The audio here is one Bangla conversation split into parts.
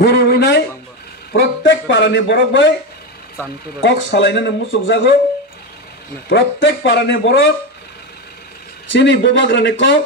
गुरु हईनाय प्रत्येक पारानि बरक बाय कक सालायनानै मुसुक जागौ प्रत्येक पारानि बरक सिनि बोबाग्रानि कक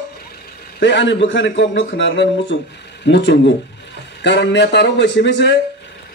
ते आनि बोखानि कक न खोनारनानै मुचुंगौ कारण नेतारो बैसेमेसे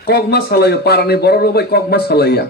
कक मा सालायो पारानि बरक बाय कक मा सालाया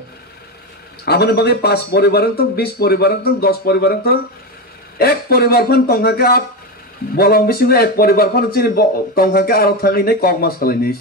आबने बागे 5 परिवार तो 20 परिवार तो 10 परिवार तो एक परिवार फन तंगाके आप बलং बिसिङै एक परिवार फन चिनि तंगाके आरो थाङैनै कक मा सालायनै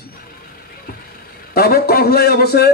ताबो कखलाय अबसे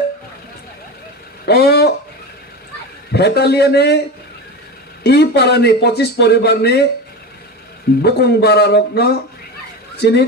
ओ हेतालियाने इ पारानि 25 परिवारनि बुकुं बारा रक्न चिनि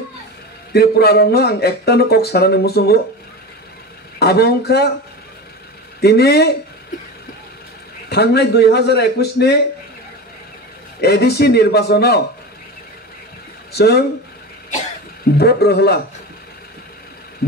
त्रिपुरा रक्न आं एकटानो कक सानानै मुसुंगो आबंखा तिनि थांनाय 2021 नि एडिसि निर्वाचनाव जों भोट रहला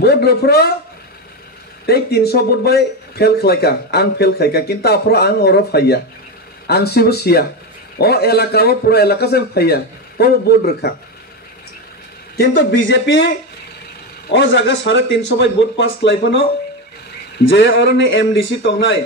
भोट रफ्रा ते 300 भोट बाय फेल खलायका आं फेल खायका किंतु आफ्रा आं और फाइया आं सिबो सिया ओ एलाकाव पुरा एलाका से फाइया तो भोट रखा किंतु बीजेपी ओ जागा 350 बाय भोट पास खलायफनो जे औरनि एमडीसी तंनाय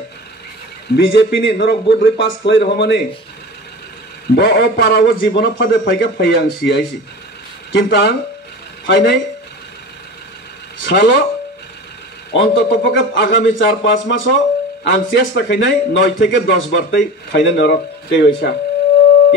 बीजेपी नि नरक भोट रे पास खलाय रहमाने बो ओ पाराव जीवन फादे फाइका फाइया आं सियाइसि किंतु आं फाइनाय सालो অন্ততপক্ষে আগামী 4-5 মাসও आं চেষ্টা খাইনাই 9 থেকে 10 বারতেই ফাইনাল নরক তে হইছা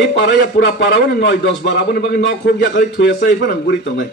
এই পারায়া পুরা পারাবনে 9-10 বার আবনে বাকি ন খুগিয়া কই থুয়েছে ইফান গুরি তো নাই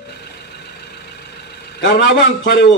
কারণ আবাং ফারেও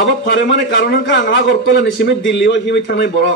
আবা ফারে মানে কারণ কা আং আগরতলা নিসিমে দিল্লি ও হিমি থানাই বড়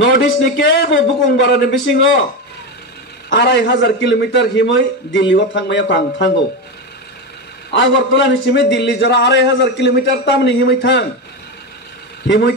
নর্থ ইস্ট নিকে বুকুং বারানে বিসিং 2500 কিলোমিটার হিমই দিল্লি ও থাংমায়া থাঙ্গো আগরতলা নিসিমে দিল্লি যারা 2500 কিলোমিটার তামনি হিমই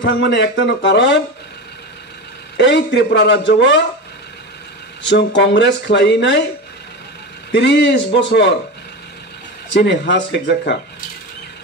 থাং মানে একটানো কারণ এই ত্রিপুরা রাজ্যব जों কংগ্রেস খ্লাইনাই 30 বছর চিনি হাস হেকজাখা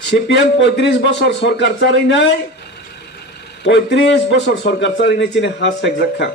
সিপিএম 35 বছর সরকার চালাইনাই 35 বছর সরকার চালাইনাই চিনি হাস হেকজাখা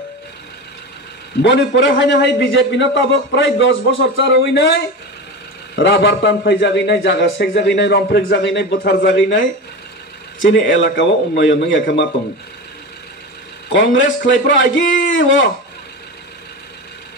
বনি পরে হাইনা হাই বিজেপি না তাবক প্রায় 10 বছর চালাইনাই রাবার টান ফাই জাগাইনাই জায়গা সেক জাগাইনাই রমফ্রেক জাগাইনাই बोथार জাগাইনাই চিনি এলাকাও উন্নয়ন নং একামা দं কংগ্রেস খ্লাইপ্রা আইগি ও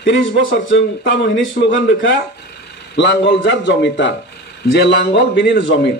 30 বছর जों তামহিনি স্লোগান রেখা লাঙ্গল জাত জমিদার যে লাঙ্গল বিনির জমিন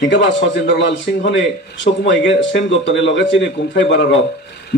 হিকাবা সচিন্দ্রলাল সিংহনে সুকুমাইগে সেনগুপ্তনি লগে চিনি কুমথাই বারা রক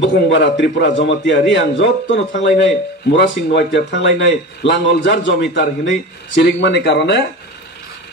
বুকুং বারা ত্রিপুরা জমাতিয়া রিয়াং যতনো থাংলাইনাই মুরা সিং নয়তিয়া থাংলাইনাই লাঙ্গল জাত জমিদার হিनै সিরিকমানি কারণে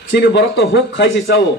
চিনি বরত হুক খাইছি চাও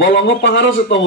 বলঙ্গ পাহাড়সে দङ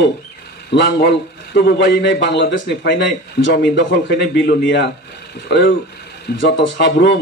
লাঙ্গল তবু বাইনাই বাংলাদেশনি ফাইনাই জমিন দখল খাইনাই বিলুনিয়া যত সাবরুম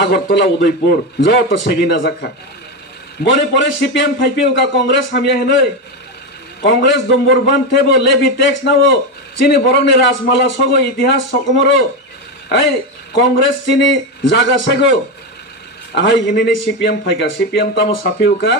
আগরতলা উদয়পুর যত সেগিনা জাখা বনে পরে সিপিএম ফাইপিও কা কংগ্রেস হামিয়া হেनै কংগ্রেস দম্বরবান থেবো লেভি ট্যাক্স নাও চিনি বরংনি রাজমালা সগো ইতিহাস সকমরো এই কংগ্রেস চিনি জাগা সেগো আহাই হিনিনি সিপিএম ফাইকা সিপিএম তামো সাফিও কা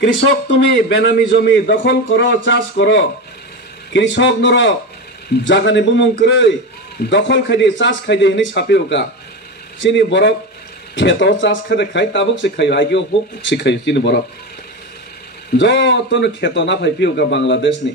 কৃষক তুমি বেনামি জমি দখল করো চাষ করো কৃষক নর জাগানি বুমুং কरै দখল খাইদে চাষ খাইদে হিনি সাফিও কা চিনি বরক খেতো চাষ খাইদে খাই তাবুক শিখাই আইগিও হুক শিখাই চিনি বরক যতনো খেতো না ফাইপিও কা বাংলাদেশনি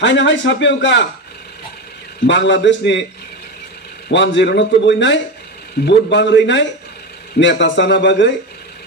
হাইনা হাই সাফিও কা বাংলাদেশনি 10 ন তো বইনাই বুট বাংরैनाय नेता साना बागै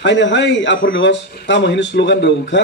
हाइने हाय आपरनि हस तामहिनि स्लोगान रौखा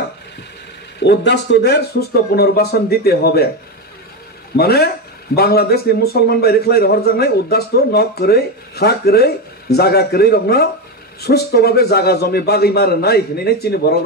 उद्दास्तদের সুস্থ পুনর্বাসন দিতে হবে মানে বাংলাদেশনি মুসলমান বাইরে খলাই রহর জাংনাই উদ্দাস্ত নক কरै হা কरै জায়গা কरै রকন সুস্থভাবে জায়গা জমি বাগै মার নাই হিनै চিনি বড়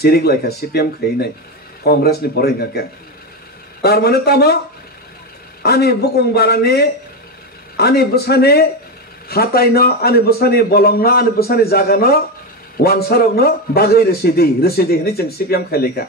চিরিক লাইখা সিপিএম খাইনাই কংগ্রেসনি পরাইগাকে তার মানে তামা আনি বুকুং বারানি আনি বসানে হাতাইনা আনি বসানি বলংনা আনি বসানি জাগানো ওয়ানসারকনো বাগै রসিদি হিनै जों সিপিএম খাইলেখা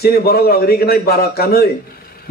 চিনি বড় রিগনাই বারা কাनै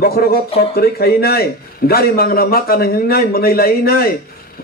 বখরগ থক কरै খাইনাই গাড়ি মাংনা मा কানহিনাই মनै লাইনাই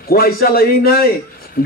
কোয়াইসা লাইনাই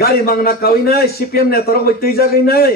গাড়ি মাংনা কাউইনাই সিপিএম নেতারক বৈতৈ জাগাইনাই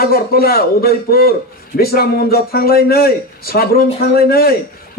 আগরতলা উদয়পুর বিশ্রামগঞ্জ থাংলাইনাই সাবরুম থাংলাইনাই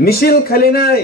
মিছিল খালিনাই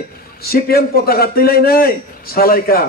সিপিএম পতাকা তুলাইনাই সালাইকা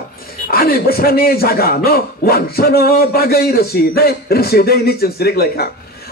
আনি বসানি জায়গা ন ওয়ানসানো বাগै রসিदै नि जों सिरिक लाइखा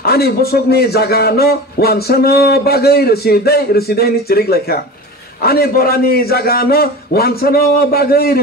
ani bosokni jaga no wansano bagai residai ni chirik lekha ani borani jaga no wansano bagai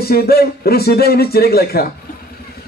residai ni chirik lekha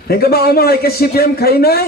hengka ba ama haike CPM খাইনাই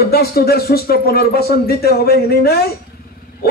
উদ্দাস্তদের সুস্থ পুনর্বাসন দিতে হবে হিনি নাই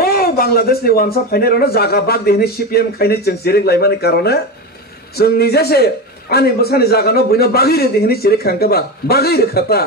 ও বাংলাদেশনি ওয়ানসা ফাইনারনো জায়গা বাগ দেহিনি CPM খাইনাই जों চিরিক লাইমানি কারণে जों নিজেসে আনি বসানি জায়গানো বইনো বাগিরে দেহিনি চিরিক খাঙ্কাবা বাগিরে খাতা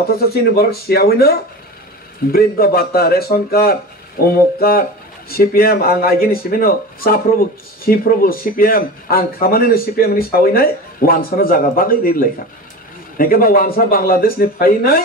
অথচ চিনি বরক সিয়াউইনো বৃদ্ধ ভাতা রেশন কার্ড অমুক card CPM ang agini simino siprobu CPM ang খামানিনো CPM ni সাউইনাই ওয়ানসানো জায়গা বাগিরে লেখা Hingga wansa Bangladesh ni fainai,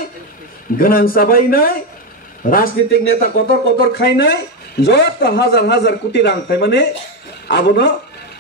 genang sabainai, राजनीतिक नेता kotor खाइनाय जत हाजार कोटी रां थाइमाने आबोनो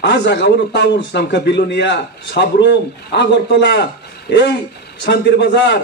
आ जागावनो टाउन नामखा बिलुनिया साब्रुम आगरतला এই শান্তির বাজার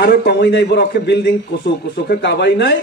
আরো তমইনাই বরকে বিল্ডিং কুসুকে কাবাইনাই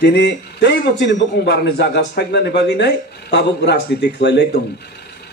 তিনি তেই বচিনি বকং বারনে জায়গা সাগনানি বাগিনাই তাবুক রাজনীতি খেলাইলাই দं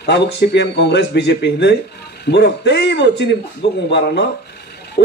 তাবুক CPM কংগ্রেস BJP হিनै বরক তেই বচিনি বকং বারানো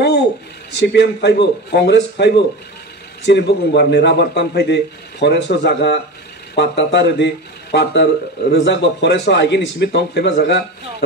ও CPM ফাইবো কংগ্রেস ফাইবো চিনি বকং বারনে রাবার টান ফাইদে ফরেস্ট জায়গা পাত্তা তারদি পাত্তার রজাক বা ফরেস্ট আইগিনি সিমি তং ফেবা জায়গা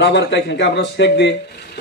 রাবার কাইখানকা আমরা শেক দি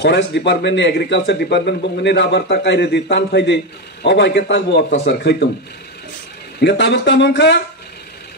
ফরেস্ট ডিপার্টমেন্ট এগ্রিকালচার ডিপার্টমেন্ট বংনি রাবার তা কাইরে দি টান ফাইদে অবাইকে তাকবো অত্যাচার খাইতম ইংগা তাবক তামংখা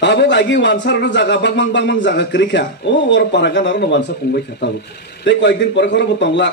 তাবক আইগি ওয়ানসারনো জায়গা বাংমাং জায়গা করিখা ও ওর পারাগান আর ওয়ানসা ফংবাই খাতাবো তাই কয়েকদিন পরে খরব তংলা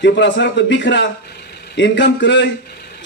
ত্রিপুরাসার তো বিখরা ইনকাম করে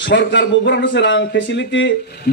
সরকার বুবরানো সে রাং ফেসিলিটি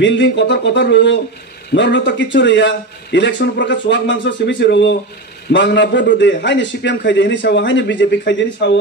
বিল্ডিং কতর রো নরনো তো কিছু রিয়া ইলেকশন প্রকার সোয়াক মাংস সিমিসি রো মাংনা বডো দে হাইনে CPM খাইদে হিনি সাও হাইনে BJP খাইদে নি সাও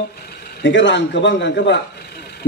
একে রাং গাंखबा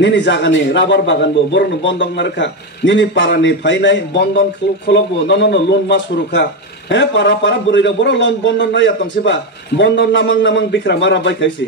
নিনি জাগানি রাবার বাগান বো বরনো বন্ধন নারখা নিনি পারানি ফাইনাই বন্ধন খলবো নন লোন মা সুরুখা হ্যাঁ পারা বুড়িরা বড় লোন বন্ধন নাই আতংসিবা বন্ধন নামাং বিক্রা মারা বাই খাইছি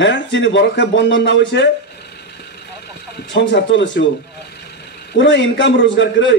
হ্যাঁ চিনি বড়খা বন্ধন না হইছে সংসার চলেছিও কোন ইনকাম রোজগার করে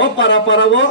ও পারাবো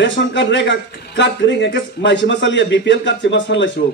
রেশন কার্ড রেগা কার্ড করে একে মাইসিমা চালিয়া BPL কার্ড সিমা সানলাইছো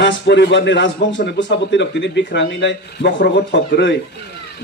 রাজ পরিবারনি রাজবংশনি বুসাবতি রক্তিনি বিখরাংনি নাই বখরগ থকরে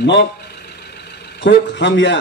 নক খুক হামিয়া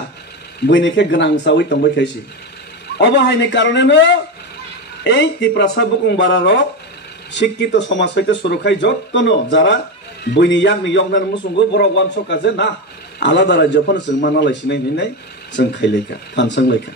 বইনিকে গনাং সাউই তংবাই খাইছি অবহাইনি কারণে এই ত্রিপুরা বুকুং বারার শিক্ষিত সমাজ হইতে সুরক্ষাই যত্ন যারা বইনি ইয়াংনি ইয়ংনান মুসুঙ্গো বড় ওয়ান সকাজে না আলাদা রাজ্যফোন जों মানালাইছিনাই নিনাই जों খাইলাইকা ফানসাংলাইকা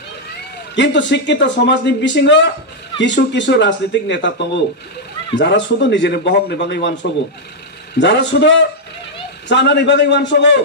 কিন্তু শিক্ষিত সমাজনি বিসিঙ্গ কিছু রাজনৈতিক নেতা দङ যারা শুধু নিজের বহক নিবাঙै ওয়ানসগো যারা শুধু চানানি বাঙै ওয়ানসগো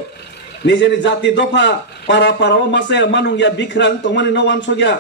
নিজের জাতি দফা পারা মাসে মানুংয়া বিখরাং তমানি ন ওয়ানসগিয়া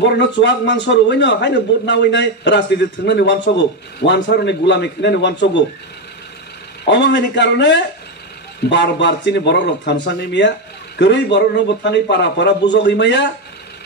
বরনো চুয়াক মাংসর হইনো হাইনো বুট না হইনাই রাজনীতি থাকনানি ওয়ানসগো ওয়ানসারনি গুলামি খাইনানি ওয়ানসগো অমাহানি কারণে বারবার চিনি বড় থানসাংনি মিয়া গরৈ বড় নবথানি পারা বুজগৈ মাইয়া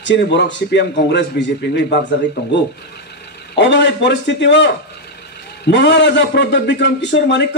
চিনি বড় CPM কংগ্রেস BJP ngै বাগজাগै দंगो অমাহাই পরিস্থিতিও মহারাজা প্রদ্যোৎ বিক্রম কিশোর মানিক্য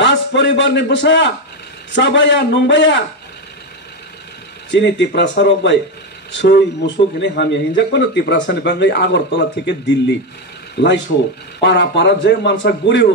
রাজ পরিবারনি বসা সাবায়া নংবায়া চিনি ত্রিপুরা বাই সই মুসুক হিনে হামিয়া হিনজাক কোন ত্রিপুরাসানি বাঙৈ আগরতলা থেকে দিল্লি লাইসো পারা যে মানসা গরিও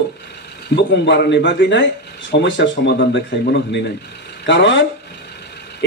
বুকুং বারানি বাগৈনাই সমস্যা সমাধান দেখাই মনে হনি নাই কারণ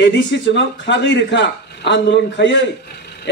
ADC চুনাव খাগৈ রেখা আন্দোলন খাইयै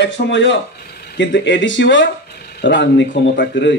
এক সময় কিন্তু ADCও রাংনি ক্ষমতা করে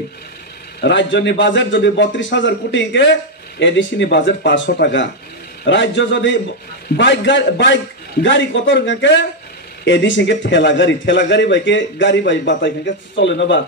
রাজ্যনি বাজেট যদি 32,000 কোটি কে ADC নি বাজেট 500 টাকা রাজ্য যদি বাইক গাড়ি কতর কে ADC কে ঠেলা গাড়ি বাইকে গাড়ি বাই বাতাই কে চলে না বা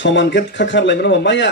সমান কে খাখার লাইন না মায়া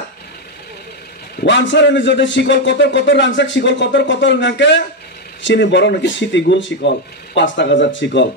ওয়ানসারনি যদি শিকল কতর রাংসাক শিকল কতর কে চিনি বড় নাকি সিটি গোল শিকল 5 টাকা জাত শিকল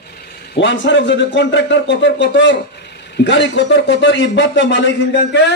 ওয়ানসারক যদি কন্ট্রাক্টর কতর গাড়ি কতর ইবাত মালিক হিংকে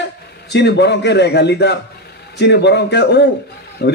চিনি বরংকে রেগালিদার চিনি বরংকে ও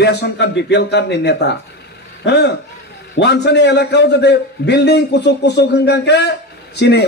রেশন কার্ড BPL কার্ড নি নেতা হ্যাঁ ওয়ানসানি এলাকাও যদি বিল্ডিং কুসুক হিংকে চিনি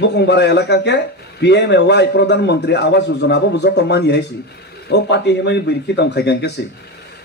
বুকুংবারা এলাকাকে PMAY প্রধানমন্ত্রী আবাস যোজনা বো যত মানি আইছি ও পার্টি হিমানি বিরখি তং খাইগানকে সে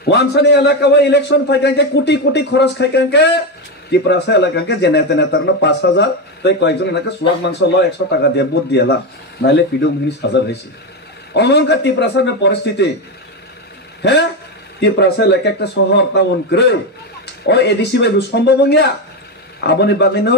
ওয়ানসানি এলাকাও ইলেকশন ফাইগানকে কোটি খরচ খাইগানকে ত্রিপুরাসা এলাকাকে যে নেতার 5,000 তাই কয়েকজন এলাকা সুয়াক মাংস ল 100 টাকা দিয়ে বুট দিয়েলা নাইলে ফিডো 20,000 হইছে অমঙ্কা ত্রিপুরাসার পরিস্থিতি হ্যাঁ ত্রিপুরাসা এলাকা একটা শহর টাউন করে o ADC bai bu সম্ভব ngia aboni bagino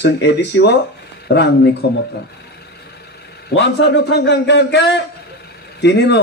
जों ADC o rangni khomota wansar no thangkang ke tinino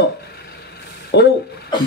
o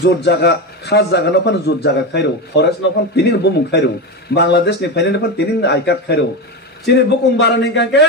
jot jaga khas jaga no pan jot jaga khairo forest no pan tinin bumung khairo Bangladesh ni phaine pan tinin aikat khairo chini bukung barani ke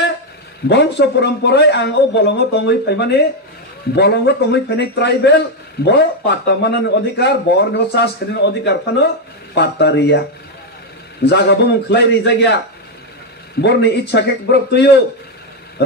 bangso paramporai ang o bolongo tongoi phaimani bolongo tongoi phaine tribal bo pattamanani adhikar bor no chas khadin adhikar phano pattariya jaga bumung khlai ri jagya borni ichha ke brok tuyo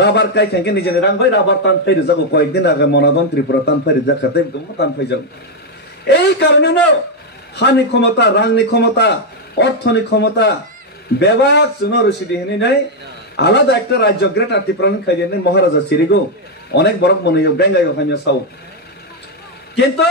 rabar kai khangke nijeni rang bai rabar tan phai ri jago koyekdin age monadon tripura tan phai ri jakate tan phai jag এই কারণে না হানি ক্ষমতা রাংনি ক্ষমতা অর্থনি ক্ষমতা বেবাক জুনো রশিদি হেনি নাই আলাদা একটা রাজ্য গ্রেটার ত্রিপুরান খাইয়ে নেই মহারাজা সিরিগো অনেক বড় মনে হয় বেঙ্গাই ওখানে সাউ কিন্তু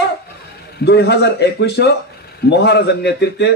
2021 মহারাজার নেতৃত্বে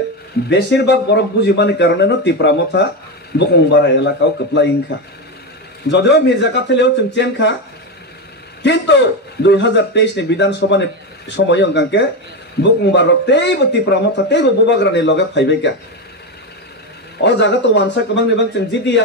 বেশিরভাগ বরফ বুঝিমানি কারণে না ত্রিপুরা মথা বুকুংবারা এলাকাও কপলাই ইনখা যদিও মির্জা কাথেলেও চেন খা কিন্তু 2023 নি বিধানসভা নি সময় অঙ্কাকে বুকুংবার তেইব ত্রিপুরা মথা তেইব বুবাগ্রানি লগে ফাইবেকা ও জায়গা তো ওয়ানসা কবাং নিবাং চেন জিতিয়া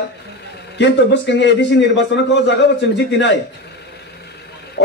কিন্তু বুসকাঙ্গে এডিসি নির্বাচন কো জায়গা বচেন জিতি নাই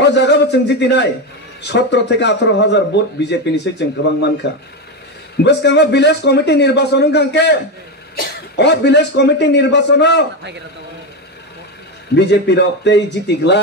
ও জায়গা বচেন জিতি নাই 17 থেকে 18,000 ভোট বিজেপি নিছে চেন কবাং মানখা বুসকাঙ্গে ভিলেজ কমিটি নির্বাচন কাঙ্কে ও ভিলেজ কমিটি নির্বাচন বিজেপি রক্তেই জিতিগলা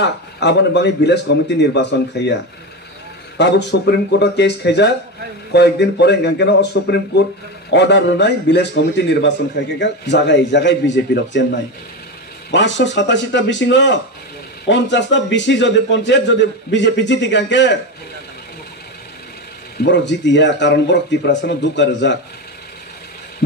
আবনে বাকি ভিলেজ কমিটি নির্বাচন খাইয়া তাবুক সুপ্রিম কোর্ট কেস খাইজা কয়েকদিন পরে কেন সুপ্রিম কোর্ট অর্ডার নাই ভিলেজ কমিটি নির্বাচন খাইকে জায়গায় বিজেপি রক চেন্নাই 587টা বিসিং 50টা বিসি যদি পঞ্চায়েত যদি বিজেপি জিতি কাকে বড় জিতিয়া কারণ বড় ত্রিপুরাসন দুকার যা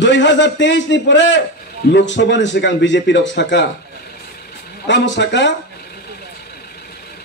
2023 নি পরে লোকসভা নি সিগাং বিজেপি রক শাখা কামো শাখা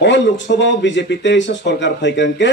ও লোকসভা বিজেপি তে সরকার ফাইকাঙ্কে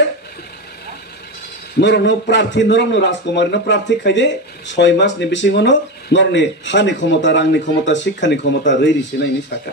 নরনো প্রার্থী নরনো রাজকুমার প্রার্থী খাইদে 6 মাস নি বিসিংনো নরনে হানি ক্ষমতা রাংনি ক্ষমতা শিক্ষানি ক্ষমতা রইরিসি নাইনি শাখা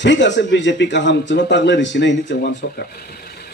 ঠিক আছে বিজেপি কাহাম চুনো তাগলে রিসি নাইনি চৌমান সরকার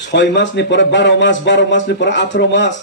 6 মাস নি পরে 12 মাস নি পরে 18 মাস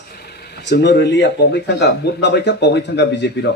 চুনো রেলিয়া পগৈ থাকা বুট নাবাইকা পগৈ থাকা বিজেপি র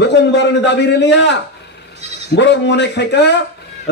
গোকং বারনে দাবি রেলিয়া বড় মনে খাইকা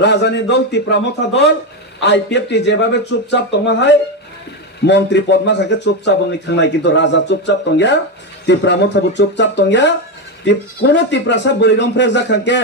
রাজানি দল ত্রিপুরা মথা দল আইপিএফটি যেভাবে চুপচাপ তঙ্গাহাই মন্ত্রী পদ্মা থাকে চুপচাপ অঙ্গি থাকনাই কিন্তু রাজা চুপচাপ তঙ্গিয়া ত্রিপুরা মথাবো চুপচাপ তঙ্গিয়া কোন ত্রিপুরাসা বরিগম ফ্রেজা খানকে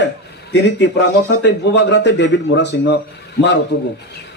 তিনি ত্রিপুরা মথাতে বুবাগ্রাতে ডেভিড মোরা সিংহ মারতুগু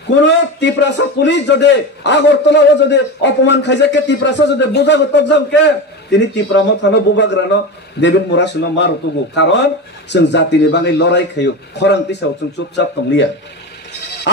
কোন ত্রিপুরাসা পুলিশ যদি আগরতলাও যদি অপমান খাইজাকে ত্রিপুরাসা যদি বুঝাগো তকজামকে তিনি ত্রিপুরা মথানো বুবাগ্রানো ডেভিড মোরা সিংহ মারতুগু কারণ जों জাতিनि বাঙাই লড়াই খাইও খরাং তিসাও जों চুপচাপ তংলিয়া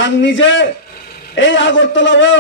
आं निजे ए আগরতলাও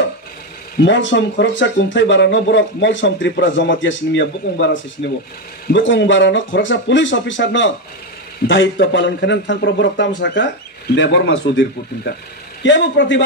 মলসম খরকসা কুমথাই বারানো বরক মলসম ত্রিপুরা জমাতিয়া সিনমিয়া বুকুং বারা সিসনিব বুকুং বারানো খরকসা পুলিশ অফিসার ন দায়িত্ব পালন খানেন থাংপ্র বরক তামসাকা দেবর্মা সুধীর পুতিনকা কেবো প্রতিবাদ